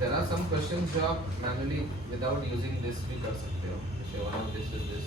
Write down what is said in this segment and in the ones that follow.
there are some questions जो आप manually without using this भी कर सकते हो. जैसे one of this is this.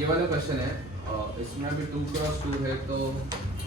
ये वाला क्वेश्चन है, इसमें अभी 2 क्रॉस 2 है, तो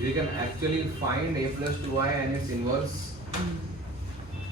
you can actually find a plus 2i and its inverse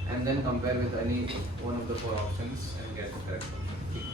and then compare with any one of the 4 options and get the correct.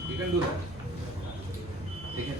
You can do that. ठीक है,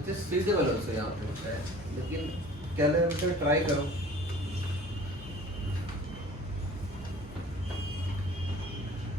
it is feasible also यहाँ पे, लेकिन calculator try करो.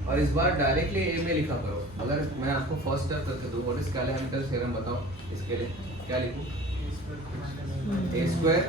और इस बार directly ए में लिखा करो. अगर मैं आपको फर्स्ट स्टेप करके दूँ, व्हाट इज कैलकुलेटर थ्योरम बताओ, इसके लिए क्या लिखूं? a square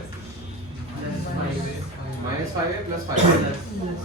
minus 5a plus 5a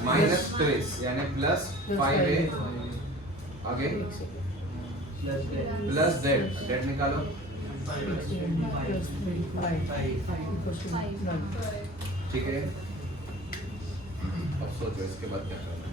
minus 3 यानी प्लस 5a आगे प्लस z निकालो. ठीक है, अब सोचो इसके बाद क्या करना है.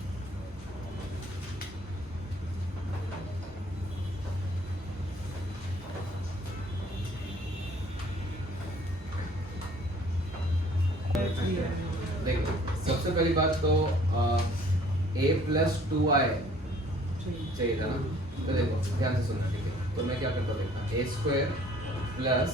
देखो, सबसे पहली बात तो a प्लस 2i चाहिए था ना. तो देखो ध्यान से सुनना, ठीक है. तो मैं क्या करता देखा, a square plus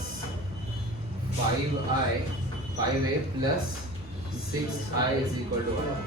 5a plus 6i is equal to 1.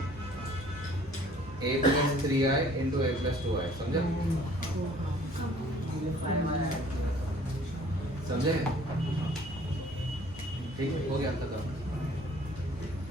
a plus 3i into a plus 2i. समझे? समझे? ठीक है, हो गया खत्म.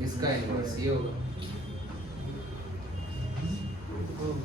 इसका इनवर्स ये होगा.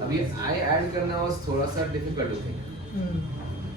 अभी आई ऐड करना was थोड़ा सा डिफिकल्ट होता.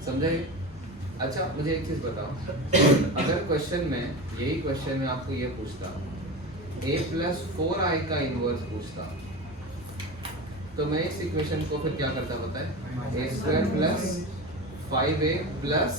समझे? अच्छा, मुझे एक चीज बताओ, अगर क्वेश्चन में यही क्वेश्चन में आपको ये पूछता a प्लस 4i का इनवर्स पूछता, तो मैं इस इक्वेशन को फिर क्या करता पता है, a square plus 5a plus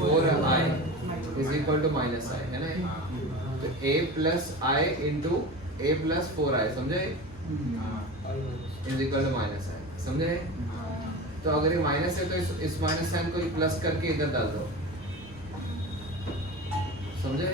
4i is equal to minus i, है ना. तो a plus i into a plus 4i, समझे, is equal to minus i. समझे? तो अगर ये माइनस है तो इस माइनस साइन को प्लस करके इधर डाल दो. समझे?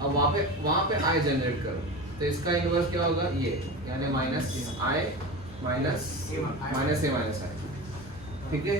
अब वहाँ पे i जनरेट करो, तो इसका इनवर्स क्या होगा, ये यानी minus i minus a minus i. ठीक है,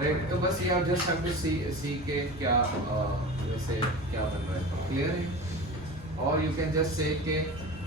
राइट. तो बस ये आप जस्ट हैव टू सी के क्या वैसे क्या बन रहा है. क्लियर है? और यू कैन जस्ट से के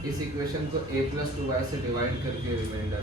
इस इक्वेशन को a प्लस 2y से डिवाइड करके रिमाइंडर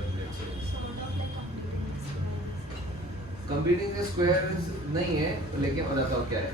कंप्लीटिंग द स्क्वायर नहीं है, लेकिन बताता हूँ क्या है.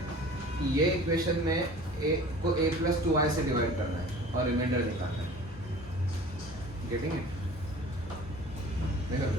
ये इक्वेशन में a को a प्लस 2y से डिवाइड करना है और रिमाइंडर निकालना है. Getting it? निकल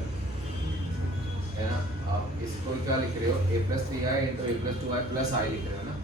है ना. आप इसको क्या लिख रहे हो, a plus 3i into a plus 2y plus i लिख रहे हो ना.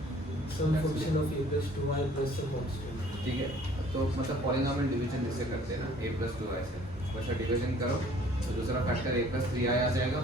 Sum function of a plus 2y plus the constant. ठीक है, तो मतलब पॉलिनोमियल डिवीजन जिसे करते हैं ना, a प्लस 2y से, वैसा डिवीजन करो तो दूसरा फैक्टर a प्लस 3i आ जाएगा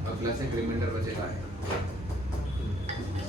और प्लस एक रिमाइंडर बचेगा है.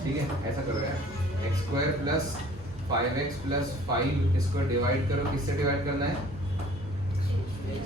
ठीक है, ऐसा करो यार. x square plus 5x plus 5 इसको डिवाइड करो, किससे डिवाइड करना है, a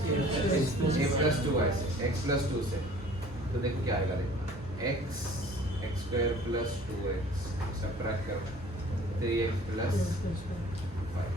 प्लस 2y से, x प्लस 2 से. तो देखो क्या आएगा, देखो x square plus 2x subtract करो, 3x प्लस 5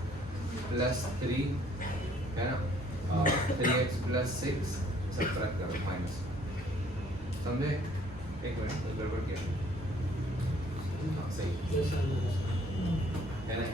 प्लस 3 है ना, 3x प्लस 6 सबट्रैक्ट करो माइनस. समझे? एक मिनट, तो गड़बड़ किया. हाँ सही है ना.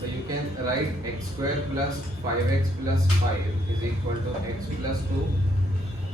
तो you can write x square plus 5x plus 5 is equal to x plus 2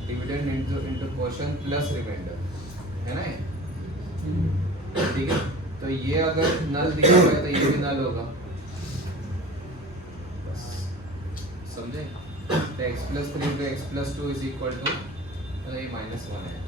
dividend into quotient plus remainder, है ना. ठीक है, तो ये अगर नल दिया हुआ है तो ये भी नल होगा. बस समझे? तो x प्लस 3 पे x plus 2 is equal to, तो ये माइनस 1 है.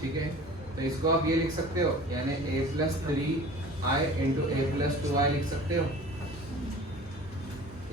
ठीक है, तो इसको आप ये लिख सकते हो, यानी a plus 3i into a plus 2i लिख सकते हो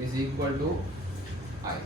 is equal to i,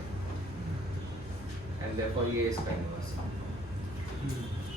and therefore ये इसका इनवर्स है।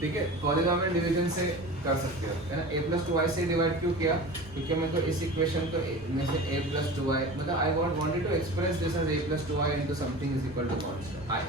ठीक है, पॉलीनॉमियल डिवीजन से कर सकते हो, है ना। a plus 2i से डिवाइड क्यों किया? क्योंकि मेरे को इस इक्वेशन को में से a plus 2i मतलब I wanted to express this as a plus 2i into something is equal to constant i,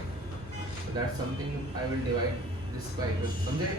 so that's something I will divide this by equal, समझे?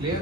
Clear?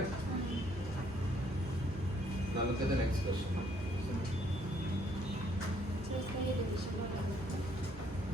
Now look at the next question.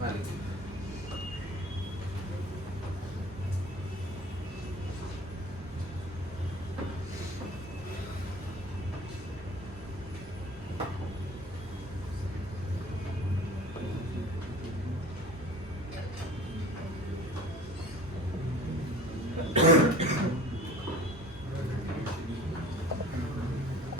हाँ लिखिए।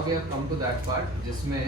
Okay, अब come to that part जिसमें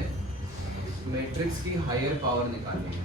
matrix की higher power निकालनी है।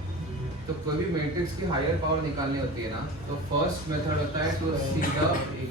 तो कोई भी मैट्रिक्स की हायर पावर निकालनी होती है ना, तो फर्स्ट मेथड होता है to see the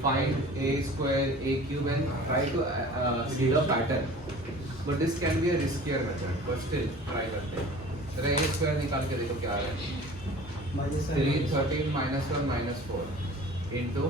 find a square a cube and try to see the pattern, but this can be a riskier method, but still try करते हैं। जरा a स्क्वायर निकाल के देखो क्या आ रहा है। 3 13 minus 1 minus 4 into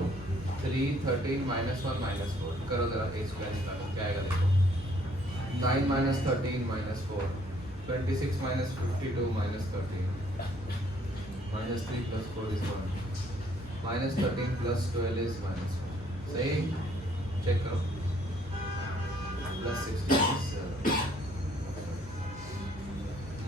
3 13 minus 1 minus 4 करो जरा a स्क्वायर निकालो क्या आएगा देखो। 9 minus 13 minus 4 26 minus 52 minus 13 minus 3 plus 4 is 1 minus 13 plus 12 is minus 1 सही चेक करो plus 16 is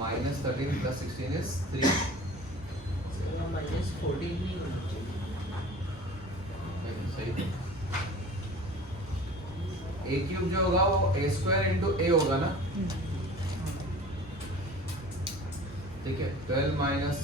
minus 13 plus 16 is 3 minus 14 नहीं होना चाहिए। सही a क्यूब जो होगा वो a स्क्वायर इंटू a होगा ना, ठीक है। 12 माइनस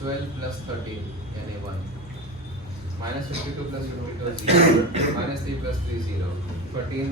12 प्लस 13 यानी 1 minus 52 plus 52 0 minus 3 plus 3 0 14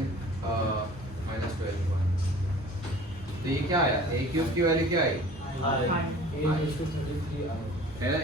minus 12 1। तो ये क्या आया? a क्यूब की वैल्यू क्या आई? है ना।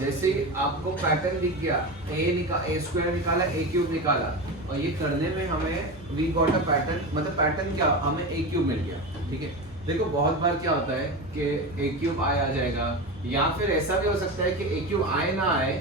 जैसे ही आपको पैटर्न दिख गया, a स्क्वायर निकाला a क्यूब निकाला, और ये करने में हमें वी गॉट अ पैटर्न, मतलब पैटर्न क्या, हमें a क्यूब मिल गया। ठीक है, देखो बहुत बार क्या होता है कि a क्यूब आए आ जाएगा, या फिर ऐसा भी हो सकता है कि a क्यूब आए ना आए,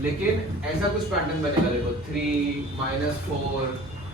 लेकिन ऐसा कुछ पैटर्न बनेगा। देखो 3 माइनस 4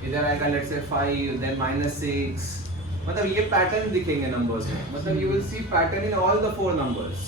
इधर आएगा, लेट्स से 5 देन माइनस 6, मतलब ये पैटर्न दिखेंगे नंबर्स में, मतलब you will see pattern in all the 4 numbers,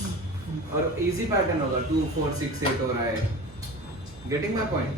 और इजी पैटर्न होगा 2 4 6 8 हो रहा है। Getting my point?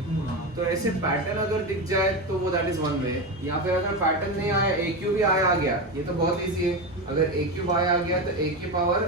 तो ऐसे पैटर्न अगर दिख जाए तो वो दैट इज वन वे, या फिर अगर पैटर्न नहीं आया, a क्यूब भी आया आ गया, ये तो बहुत इजी है। अगर a क्यूब आया आ गया तो a की पावर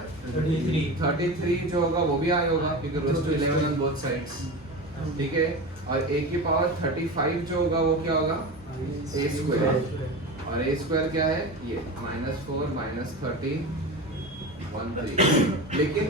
33 जो होगा वो भी आया होगा, क्योंकि roots to 11 on both sides. ठीक है, और a की पावर 35 जो होगा वो क्या होगा? a स्क्वायर, और a स्क्वायर क्या है? ये -4 -13 13। लेकिन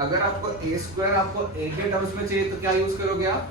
अगर आपको a स्क्वायर आपको a के टर्म्स में चाहिए तो क्या यूज करोगे आप?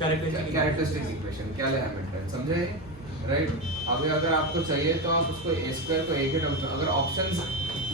कैरेक्टरिस्टिक इक्वेशन, क्या ले हैमिल्टन, समझे? राइट। अभी अगर आपको चाहिए तो आप उसको a स्क्वायर को a के टर्म्स में, अगर ऑप्शंस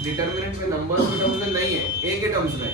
डिटरमिनेंट में नंबर्स के टर्म्स में नहीं है, a के टर्म्स में,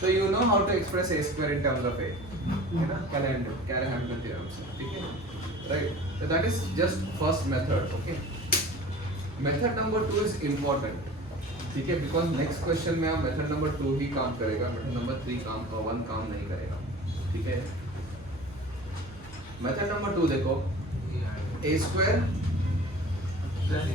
तो you know how to express a square in terms of a, है ना, कैरे-हैमिल्टन थ्योरम से। ठीक है, right. So that is just first method, okay? Method number 2 is important, ठीक है, because next question में आप method number 2 ही काम करेगा, method number 3 1 काम नहीं करेगा, ठीक है। Method number 2 देखो, a square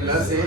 plus a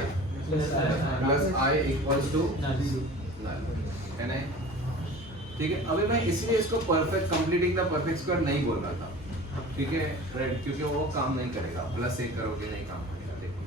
plus I equals to null, है ना? ठीक है, अभी मैं इसलिए इसको perfect completing the perfect square नहीं बोल रहा था, ठीक है, राइट, क्योंकि वो काम नहीं करेगा। प्लस ए करोगे नहीं काम करेगा, देखो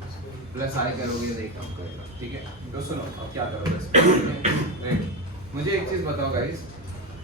प्लस आई करोगे नहीं काम करेगा। ठीक है, तो सुनो अब क्या करोगे, राइट। मुझे एक चीज बताओ गाइस,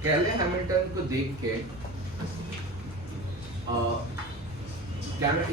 कैले हैमिल्टन को देख के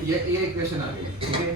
ये इक्वेशन आ गई है, ठीक है।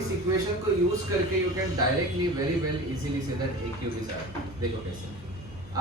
इस इक्वेशन को यूज करके you can directly very well easily say that a cube is r। देखो कैसे,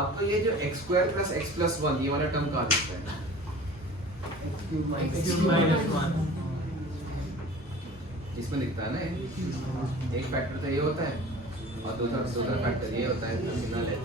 आपको ये जो x square plus x plus 1 ये वाला टर्म कहाँ दिखता है? इसमें दिखता है ना, एक फैक्टर तो ये होता है और दूसरा फैक्टर ये होता है, नल है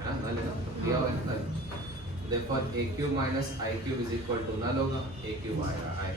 ना, नल है ना, दिया हुआ है null. Therefore a cube minus i cube is equal to null होगा, a क्यूब आएगा i।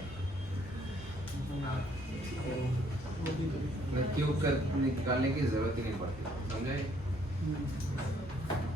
क्यूब कर निकालने की जरूरत ही नहीं पड़ती, समझे?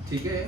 ठीक है,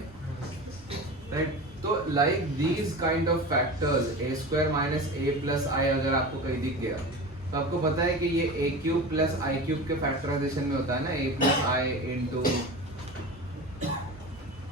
राइट? तो like these kind of factors A square minus A plus I अगर आपको कहीं दिख गया तो आपको पता है कि ये ए क्यूब प्लस आई क्यूब के फैक्टराइजेशन में होता है ना, ए प्लस आई इंटू,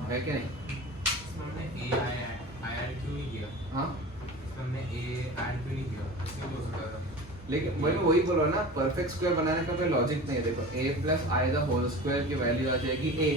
है क्या नहीं? हमने ए आई ऐड क्यों नहीं किया? हाँ, हमने ए ऐड क्यों नहीं किया? क्यों हो सकता था? लेकिन मैं वही बोल रहा हूँ ना, परफेक्ट स्क्वायर बनाने का कोई लॉजिक नहीं है। देखो a plus i the whole square की वैल्यू आ जाएगी a,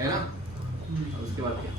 है ना? अब उसके बाद क्या?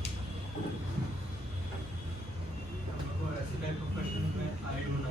और ऐसे टाइप ऑफ क्वेश्चन में आई ढूंढा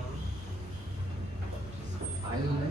आई डोंट नो।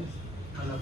मतलब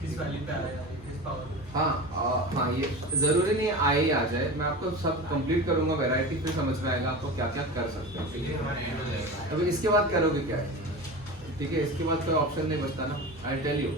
किस वैल्यू पे आएगा, किस पावर पे। हाँ, ये जरूरी नहीं आई आ जाए, मैं आपको सब कंप्लीट करूंगा, वैरायटी फिर समझ में आएगा आपको क्या क्या कर सकते हो। ठीक ये है, हमारे एंड हो जाएगा। अभी इसके बाद करोगे क्या है? ठीक है, इसके बाद कोई ऑप्शन नहीं बचता ना। आई टेल यू,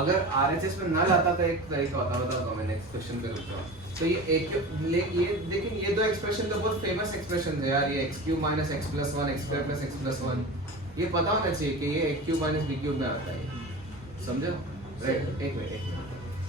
अगर आरएचएस में नल आता तो एक तरीका होता, बताऊंगा मैं नेक्स्ट क्वेश्चन पे रुक जाओ। तो ये एक ये लेकिन ये दो एक्सप्रेशन तो बहुत फेमस एक्सप्रेशन है यार, ये x cube minus x plus 1 x square plus x plus 1, ये पता होना चाहिए कि ये a cube minus b cube में आता है, समझो? राइट, एक मिनट,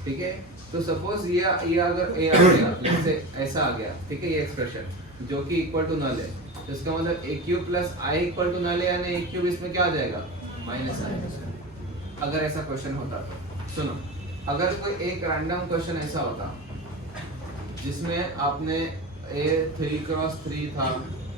ठीक है? तो सपोज ये अगर a आ गया, जैसे ऐसा आ गया, ठीक है, ये एक्सप्रेशन जो कि इक्वल टू नल है, तो इसका मतलब a cube plus i equal to null है, यानी a क्यूब इसमें क्या आ जाएगा? Minus i। अगर ऐसा क्वेश्चन होता तो सुनो, अगर कोई एक रैंडम क्वेश्चन ऐसा होता जिसमें आपने a 3x3 था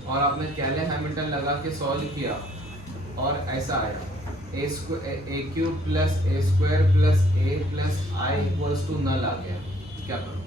और आपने कैले हैमिल्टन लगा के सॉल्व किया और ऐसा आया a cube plus a square plus a plus i equals to null आ गया, क्या करो?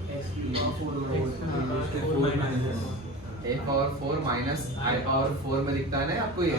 a power 4 minus i power 4 में दिखता है ना आपको ये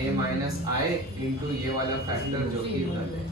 a माइनस i इंटू ये वाला फैक्टर जो कि नल है,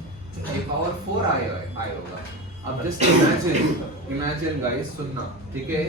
a पावर 4 i होगा। अब जस्ट इमेजिन गाइस, सुनना, ठीक है?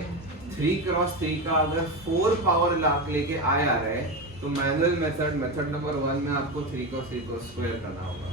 3x3 का अगर 4 पावर लेके i आ रहा है तो मैनुअल मेथड नंबर 1 में आपको 3x3 को स्क्वायर करना होगा,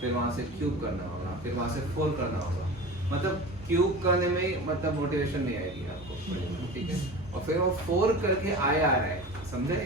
फिर वहां से क्यूब करना होगा, फिर वहां से 4 करना होगा। मतलब क्यूब करने में ही मतलब मोटिवेशन नहीं आएगी आपको, ठीक है? और फिर वो 4 करके i आ रहा है, समझे?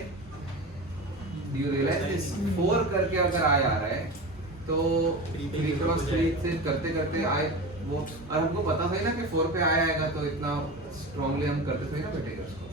Do you realise this? 4 करके अगर i आ रहा है तो 3x3 से करते करते i वो, और हमको पता था ना कि 4 पे आएगा तो इतना स्ट्रांगली हम करते थे ना बेटे उसको,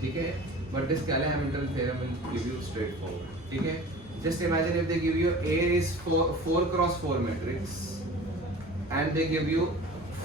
ठीक है? बट दिस कैले Hamilton theorem will give you straight forward, ठीक है? Just imagine if they give you A is 4x4 matrix and they give you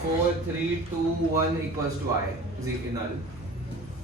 4 3 2 1 equals to I is null,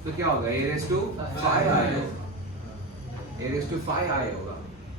तो क्या होगा? A raised to 5i, A raised to 5i होगा,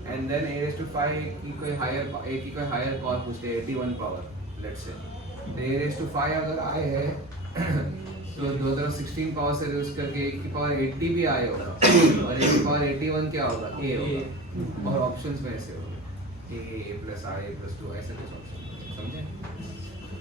and then A raised to 5 की कोई higher power पूछते हैं 81 power, let's say A raised to 5 अगर i है तो दो तरफ 16 पावर से रेड्यूस करके a की पावर 80 भी i होगा और a की पावर 81 क्या होगा? a होगा। और ऑप्शंस में ऐसे होगा a प्लस i प्लस 2 ऐसे कुछ ऑप्शन, समझे?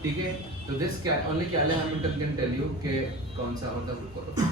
ठीक है, तो दिस ओनली कैले हैमिल्टन कैन टेल यू कि कौन सा, मतलब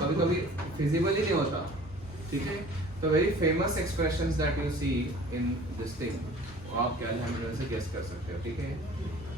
कभी-कभी फिजिबल ही नहीं होता, ठीक है? तो very famous expressions that you see in this thing, आप कैले हैमिल्टन से गेस कर सकते हो, ठीक है?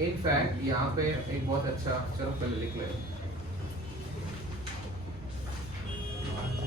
इनफैक्ट यहाँ पे एक बहुत अच्छा, चलो पहले लिख ले,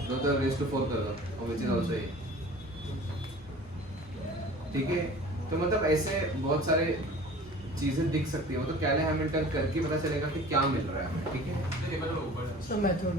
2 तो रेज़ टू 4 कर दो और विच इज आल्सो a, ठीक है? तो मतलब ऐसे बहुत सारे चीजें दिख सकती है, मतलब कैले हैमिल्टन करके पता चलेगा कि क्या मिल रहा है हमें, ठीक है? ये टेबल ऊपर सब method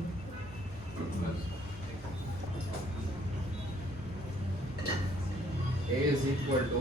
a is equal to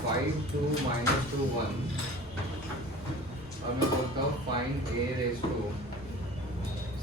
5 2 minus 2 1 और मैं बोलता हूँ find a raised to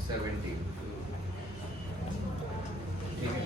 70, ठीक है?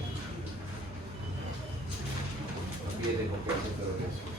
अब ये देखो कैसे करोगे इसको,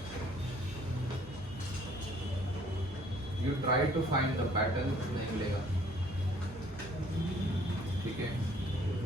you try to find the pattern, नहीं मिलेगा, ठीक है?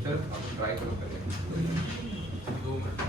चलो अब ट्राई करो पहले 2 मिनट।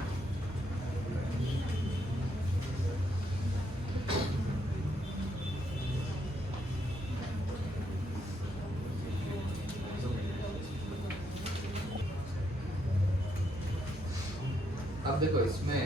अब देखो इसमें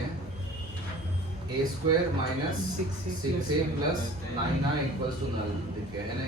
a square minus 6a plus 9i equals to null दिख गया है ना?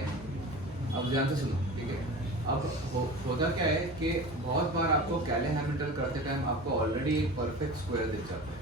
अब ध्यान से सुनो, ठीक है? अब होता क्या है कि बहुत बार आपको कैले हैमिल्टन करते टाइम आपको ऑलरेडी परफेक्ट स्क्वायर दिख जाता है,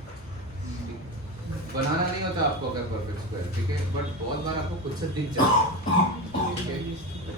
बनाना नहीं होता आपको अगर परफेक्ट स्क्वायर, ठीक है, बट बहुत बार आपको खुद से दिख जाता है, ठीक है।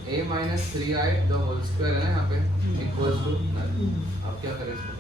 a minus 3i the whole square है ना यहाँ पे इक्वल्स टू नल। अब क्या करें इसको,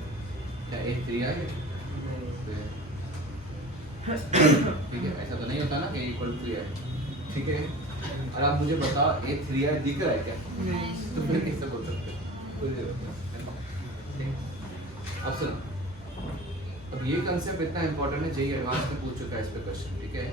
क्या a 3i है, ठीक है, ऐसा तो नहीं होता ना कि इक्वल टू 3i, ठीक है। और आप मुझे बताओ a 3i दिख रहा है क्या, तो फिर कैसे बोल सकते हैं, कोई जरूरत नहीं। अब सुनो, अब ये कंसेप्ट इतना इंपॉर्टेंट है, जेई एडवांस में पूछ चुका है इस पे क्वेश्चन, ठीक है,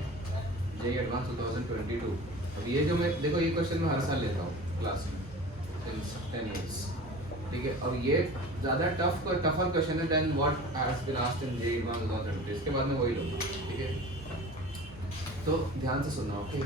जेई एडवांस 2022। अब ये जो मैं देखो ये क्वेश्चन मैं हर साल लेता हूँ क्लास में सिंस 10 इयर्स, ठीक है। अब ये ज़्यादा टफर क्वेश्चन है then what has been asked in JEE advanced 2022, इसके बाद में वही लूँगा, ठीक है। तो ध्यान से सुनना, ओके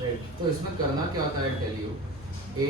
राइट। तो इसमें करना क्या होता है, tell you, a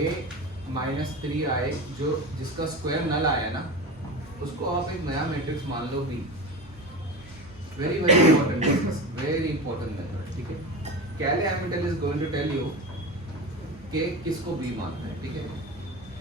minus 3i जो जिसका स्क्वायर नल आया ना, उसको आप एक नया मैट्रिक्स मान लो b। Very very important, very important method, ठीक है। Cayley Hamilton is going to tell you कि किसको b मानना है, ठीक है।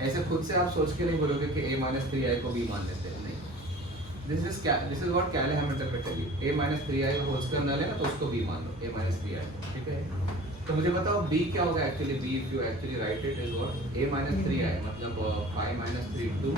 ऐसे खुद से आप सोच के नहीं बोलोगे कि a माइनस 3i को b मान लेते हैं, नहीं। This is what Cayley Hamilton will tell you, a minus 3i whole square null है ना, तो उसको b मान लो, a माइनस 3i, ठीक है। तो मुझे बताओ b क्या होगा actually, b if you actually right it is what a minus 3i मतलब 5 माइनस 3 2,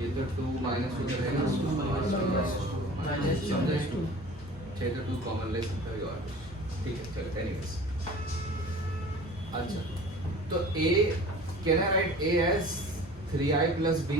ये तो 2 माइनस 2 रहेगा, समझे, 6 तो 2 कॉमन ले सकते हो यार, ठीक है, चलो एनीवेज। अच्छा, तो a can I right a as 3i plus b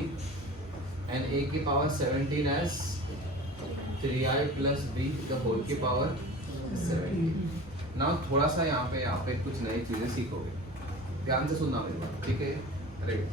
and a की power 17 as 3i plus b the whole की पावर 17। नाउ थोड़ा सा यहाँ पे कुछ नई चीजें सीखोगे, ध्यान से सुनना मेरी बात, ठीक है, राइट।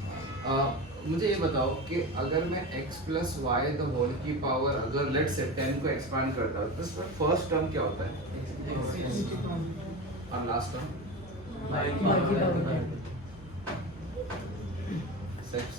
मुझे ये बताओ कि अगर मैं x plus y the whole की पावर अगर लेट्स से 10 को एक्सपांड करता हूँ तो इसका फर्स्ट टर्म क्या होता है और लास्ट टर्म,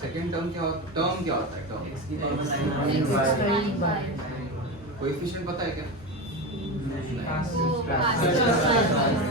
सेकंड टर्म क्या होता है, टर्म कोएफिशिएंट पता है क्या,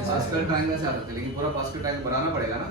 पास्कल ट्रायंगल से आता है, लेकिन पूरा पास्कल ट्रायंगल बनाना पड़ेगा ना,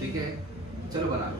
ठीक है, चलो बना लो।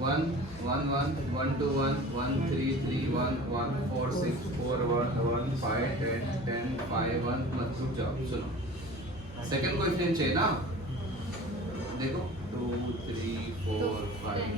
1 1 1 1 2 1 1 3 3 1 1 4 6 4 1 1 5 10 10 5 1 मत रुक जाओ, सुनो सेकंड कोएफिशिएंट चाहिए ना, देखो 2 3 4 5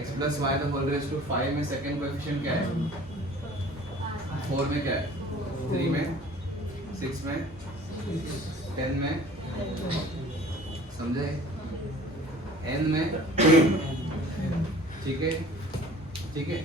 x plus y the whole raise to 5 में सेकंड कोएफिशिएंट क्या है, 4 में क्या है, 3 में 6 में 10 में, समझे, n में, ठीक है, ठीक है।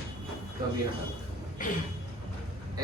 तो अब यहाँ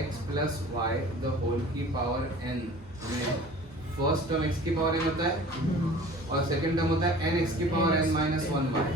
x plus y the whole की पावर n में फर्स्ट टर्म x की पावर n होता है और सेकंड टर्म होता है n x की power n minus 1y,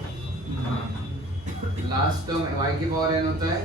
last term y की पावर n होता है,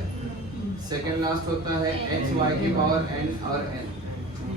सेकंड लास्ट होता है x y की पावर n और n,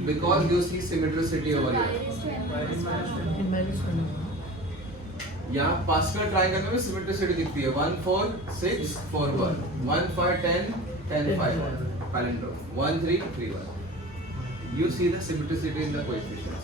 because you see symmetricity over here. यहाँ पास्कल ट्रायंगल में भी सिमेट्रिसिटी दिखती है, 1 4 6 4 1 1 5 10 10 5 palindrome 1 3 3 1, you see the symmetricity in the coefficients,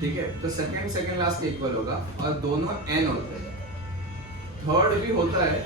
ठीक है। तो सेकंड लास्ट के इक्वल होगा और दोनों n होते हैं, थर्ड भी होता है,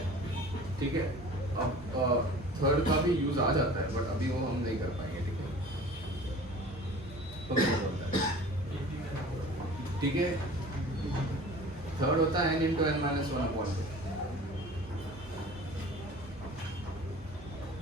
ठीक है। अब थर्ड का भी यूज आ जाता है बट अभी वो हम नहीं कर पाएंगे, ठीक है, तो होता है, ठीक है। थर्ड होता है n into n minus 1 upon 2,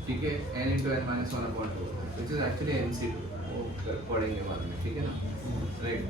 ठीक है, n into n minus 1 upon 2 which is actually NC2, वो पढ़ेंगे बाद में, ठीक है ना, राइट।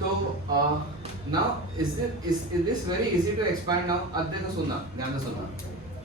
तो now is this very easy to expand now, अब देखो सुनना, ध्यान से सुनना,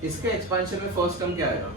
इसके एक्सपेंशन में फर्स्ट टर्म क्या आएगा,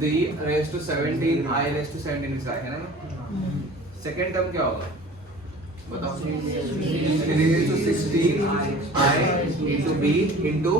3 raised to 17 I raised to 17 is है ना, सेकेंड टर्म क्या होगा बताओ, 3 raised to 16 I into b into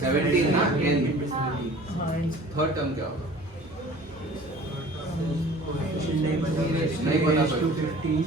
17 ना n, थर्ड टर्म क्या होगा, नहीं पता, 3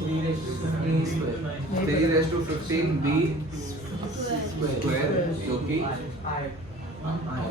raised to 15 b स्क्वायर जो कि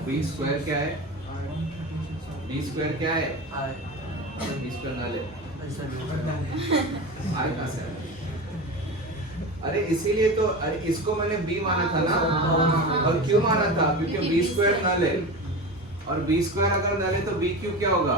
b स्क्वायर क्या है, b स्क्वायर क्या है, b स्क्वायर ना ले, आए कहाँ से, अरे इसीलिए तो, अरे इसको मैंने b माना था ना, और क्यों माना था? क्योंकि b स्क्वायर नल है, और b स्क्वायर अगर नल है तो b क्यूब क्या होगा?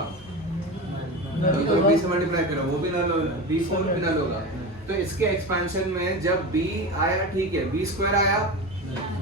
तो b से मल्टीप्लाई करो, वो भी नल होगा, b फोर भी नल होगा। तो इसके एक्सपेंशन में जब b आया ठीक है, b स्क्वायर आया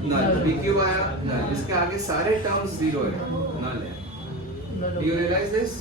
नल, b क्यूब आया नल, इसके आगे सारे टर्म्स जीरो है, नल है। Do you realise this?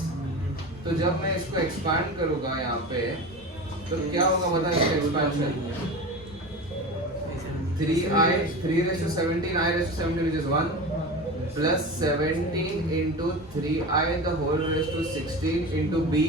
तो जब मैं इसको एक्सपांड करूंगा यहाँ पे तो क्या होगा बता, इसका expansion 3i 3 raised to 17 I raised to 17 which is 1 plus 17 into 3i the whole raised to 16 into b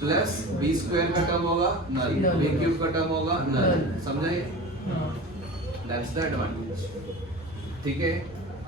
plus b square का टर्म होगा नल, b क्यूब का टर्म होगा नल, समझे? That's the advantage, ठीक है?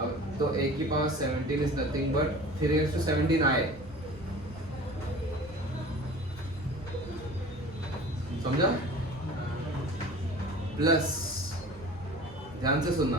अब तो a की power 17 is nothing but 3 raised to 17i, समझा? प्लस ध्यान से सुनना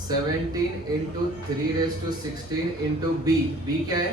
17 into 3 raised to 16 into b, b क्या है?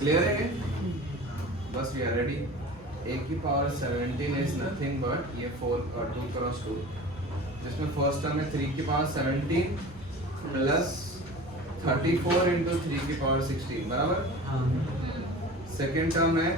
क्लियर है? बस वी आर रेडी। a की पावर 17 is nothing but ये 4 और 2 क्रॉस 2, जिसमें फर्स्ट टर्म है 3 की पावर 17 प्लस 34 into 3 की पावर 16 बराबर। सेकेंड टर्म है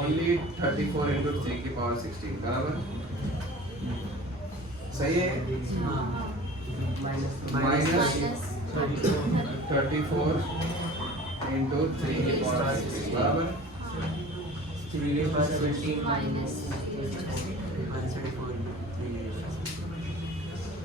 only 34 into 3 की पावर 16 बराबर, सही है? माइनस 34 into 3 की पावर 16 बराबर, 3 की पावर 17 माइनस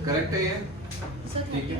करेक्ट है ये? सर ठीक है,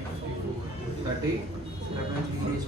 30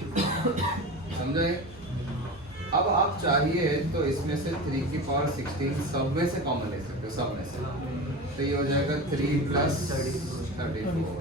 समझे? अब आप चाहिए तो इसमें से 3 की पावर 16 सब में से कॉमन ले सकते हो, सब में से, तो ये हो जाएगा 3 प्लस 34,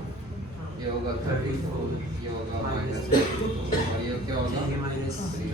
ये होगा 34, ये होगा माइनस 34, और ये क्या होगा? 3,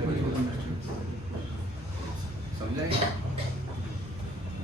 समझे?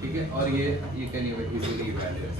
ठीक है, और ये can easily evaluate.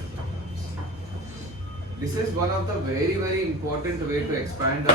This is one of the very important way to expand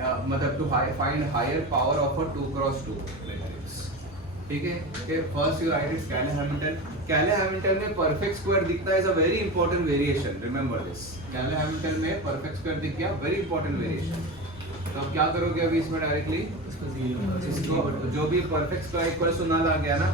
मतलब to find higher power of a 2 cross 2 matrix, ठीक है? Okay, first you write it Cayley-Hamilton. Cayley-Hamilton में perfect square दिखता है is a very important variation, remember this. Cayley-Hamilton में perfect square दिख गया, very important variation. तो अब क्या करोगे अभी इसमें डायरेक्टली इसको जो भी perfect square equal to null आ गया ना,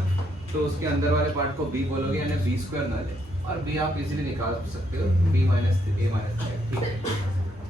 तो उसके अंदर वाले पार्ट को b बोलोगे, यानी b स्क्वायर नल है, और b आप इजीली निकाल सकते हो, b माइनस a माइनस, ठीक है?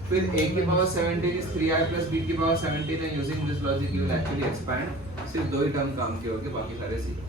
फिर a की power 17 is 3i plus b की पावर 17 है, using this logic you will actually expand, सिर्फ दो ही टर्म काम के होंगे, बाकी सारे सीखो।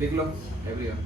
लिख लो everyone.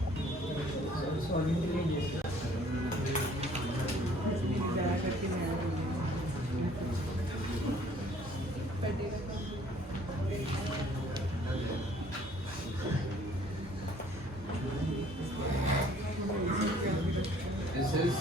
This is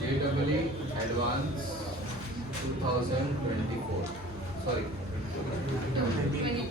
JEE Advance 2024, sorry 22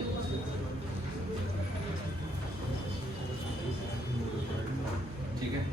ठीक है?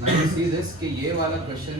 Now you see this कि ये वाला क्वेश्चन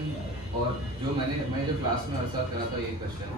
और जो मैं जो क्लास में हर साल करा था ये क्वेश्चन,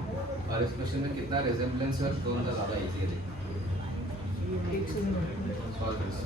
और इस क्वेश्चन में कितना रिजेम्बलेंस है, कौन सा ज़्यादा इजी है देखना। Solve this.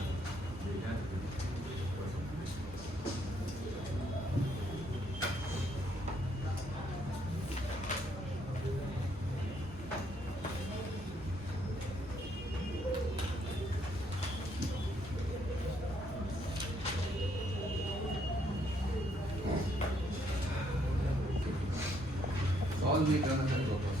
Solve the internal purpose.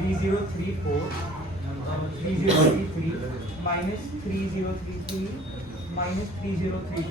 3034 3033 minus 3033 minus 3032.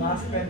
Mass pen.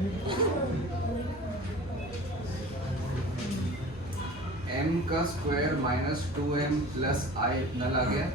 m का square minus 2m plus i null आ गया,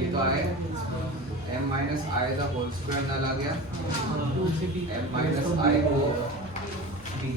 ये तो आए m minus i the whole square null आ गया, m माइनस i को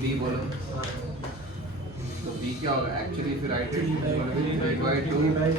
बी बोलो तो बी क्या होगा actually if you write it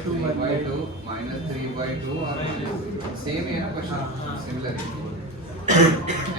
3/2 minus 3/2 और सेम है ना क्वेश्चन सिमिलर है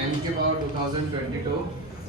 n के power 2022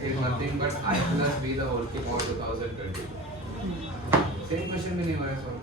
is nothing but I plus b the whole के पावर 2022 सेम क्वेश्चन में नहीं हुआ है sir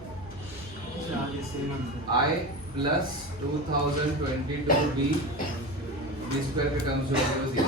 I plus 2022b b square के टर्म्स जो है वो 0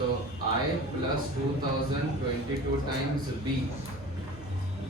तो I plus 2022 times b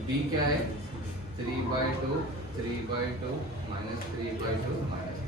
b क्या है 3/2 minus 3/2 minus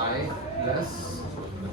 I plus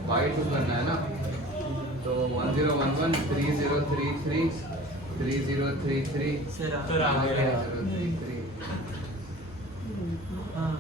y2 करना है ना तो 1011 3033 3033 सर आ गया 033 हाँ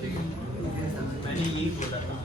ठीक है मैंने यही बोला था